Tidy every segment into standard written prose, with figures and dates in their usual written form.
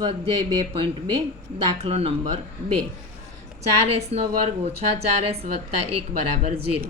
સ્વાધ્યાય 2.2 દાખલો number 2 4s નો વર્ગ ઓછા 4s વત્તા 1 બરાબર 0।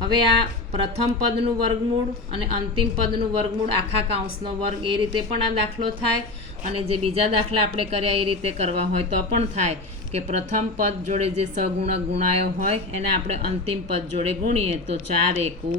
હવે આ પ્રથમ પદનું વર્ગમૂળ અને અંતિમ પદનું વર્ગમૂળ આખા કૌંસનો વર્ગ એ રીતે પણ આ દાખલો થાય અને જે બીજા દાખલા આપણે કર્યા એ રીતે કરવા હોય તો પણ થાય કે પ્રથમ પદ જોડે જે સહગુણક ગુણાયો હોય એને આપણે અંતિમ પદ જોડે ગુણીએ તો 4 એકુ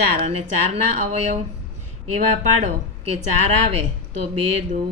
4 અને 4ના અવયવ એવા પાડો કે 4 આવે તો 2 દુ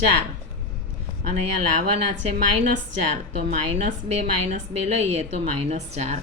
4 અને અહીંયા લાવવાના છે -4 તો -2 લઈએ તો -4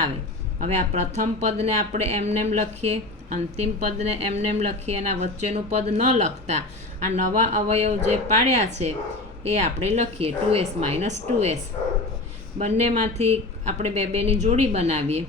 આવે। હવે આ પ્રથમ પદને આપણે એમનેમ લખીએ, અંતિમ પદને એમનેમ લખીએ અને વચ્ચેનું પદ ન લખતા આ નવા અવયવ જે પાડ્યા છે એ આપણે લખીએ 2s - 2s। બંનેમાંથી આપણે બેની જોડી બનાવીએ,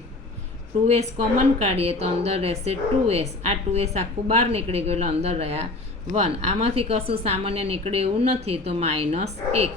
2s કોમન કાઢીએ તો અંદર રહેશે 2s, આ 2s આખું બહાર નીકળી ગયું એટલે અંદર રહ્યા 1। આમાંથી કશું સામાન્ય નીકળે એવું નથી તો -1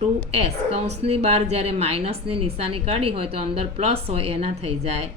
2s કૌંસની બહાર જ્યારે માઇનસની નિશાની કાઢી હોય તો અંદર પ્લસ હોય એના થઈ જાય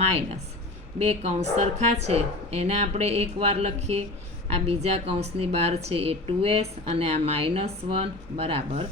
માઇનસ। બે કૌંસ સરખા છે એને આપણે એકવાર લખીએ, આ બીજા કૌંસની બહાર છે એ 2s અને આ -1 બરાબર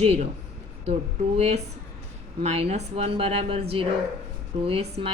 0 તો 2s - 1 બરાબર 0, 2s -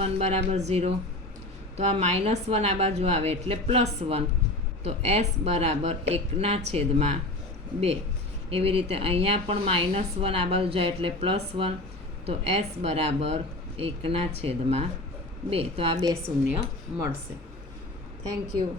1 બરાબર 0 તો આ -1 આ બાજુ આવે એટલે +1 તો s બરાબર 1/2। એવી રીતે અહીંયા પણ -1 આ બાજુ જાય એટલે +1 તો s બરાબર 1/2 તો આ બે શૂન્ય મળશે। Thank you.